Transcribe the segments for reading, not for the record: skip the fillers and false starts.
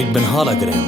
Ik ben Hallagrim,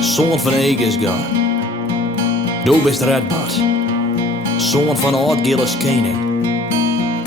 zoon van Egisgar. Du bist Redbart, zoon van Oud-Gilles koning.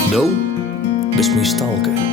Du bist mijn stalker.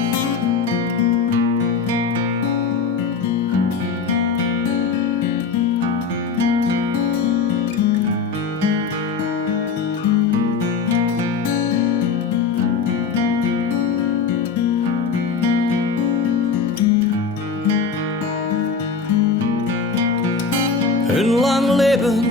Een lang leven,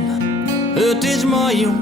het is maar jong.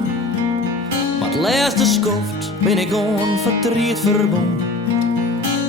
Maar het laatste schoft ben ik onvertriet verbonden.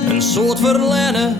Een soort verlennen,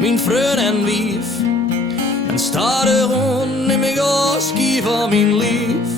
mijn vriend en wief. En starig on in mijn gaskie van mijn lief.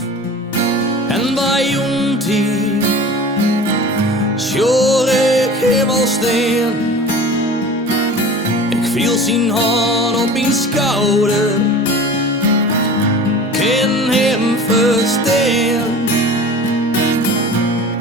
En bij jontie, sjoor ik helemaal steen. Ik viel zijn hand op mijn schouder. Kan hem verstaan.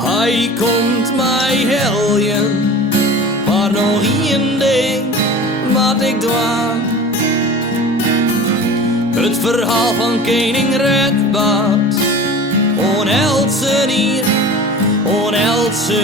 Hij komt mij helpen, maar nog één ding wat ik dwaan. Het verhaal van koning Redbart, onhelsen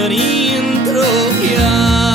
hier terug, ja.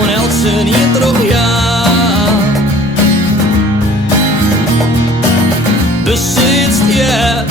Onhelsen hier terug, ja. Besitzt jes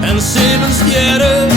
en 7 sterren,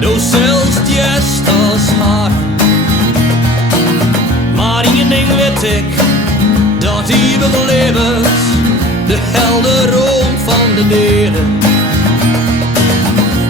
du zelfs jes als haar. Maar één ding weet ik, dat eeuwig levens de helderom van de delen.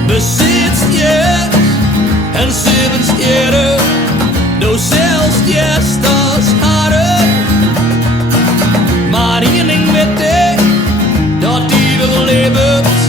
Besitzt jes en 7 sterren, du zelfs jes als haar. Maar één ding weet ik, dat eeuwig levens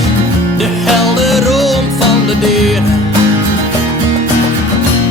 de helderom van de delen.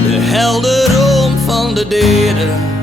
De helderom van de delen.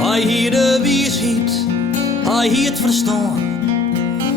Hij hier de wijsheid, hij hier het verstaan.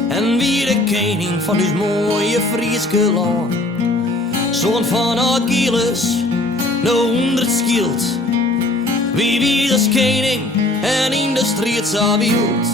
En wie de koning van ons mooie Frieske land. Zoon van Oud-Gilles, de 100 schild. Wie is koning en in de strijd zo wild.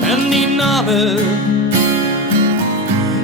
En die namen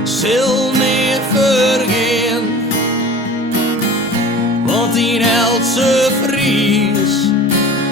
zal niet vergeen. Want die Helse Fries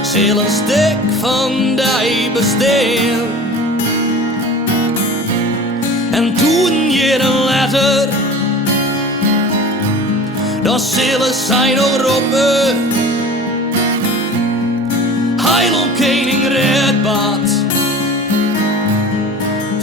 zal een stuk van die bestaan. En toen je een letter, dat zullen zij nog roepen. Heiland koning Redbart,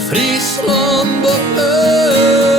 Friesland beheer.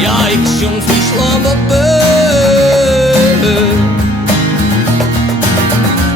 Ja, ik zong Friesland beheer.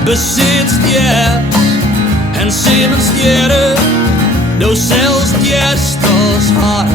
Besitzt jes en 7 sterren, du zelfs jes als haar.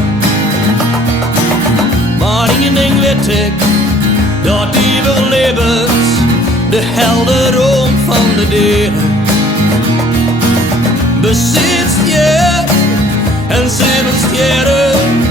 Maar één ding weet ik, dat eeuwig levens de helderom van de delen. Besitzt jes en 7 sterren,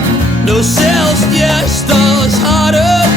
du zelfs jes als haar.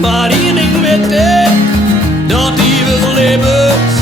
Maar één ding weet ik, dat eeuwig levens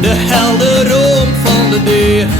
de helderom van de delen.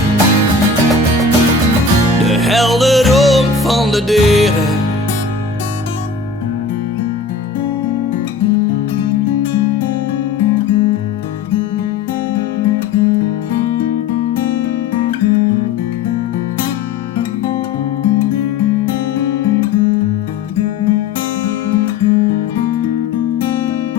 De helderom van de delen.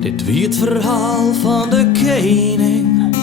Dit wie het verhaal van de koning.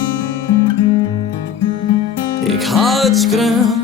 Ik ga het schreeuwen.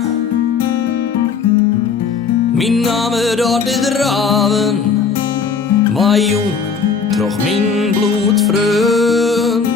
Mijn naam dat is Raven. Maar jong, toch mijn bloedvreun.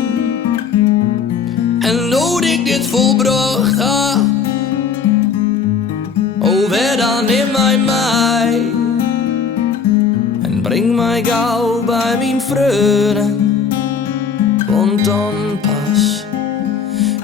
En nood ik dit volbracht ha. Oh, dan neem mij mee en breng mij gauw bij mijn vrienden, want dan pas,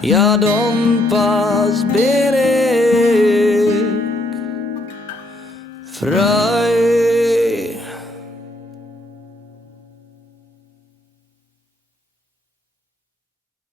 ja dan pas ben ik vrij.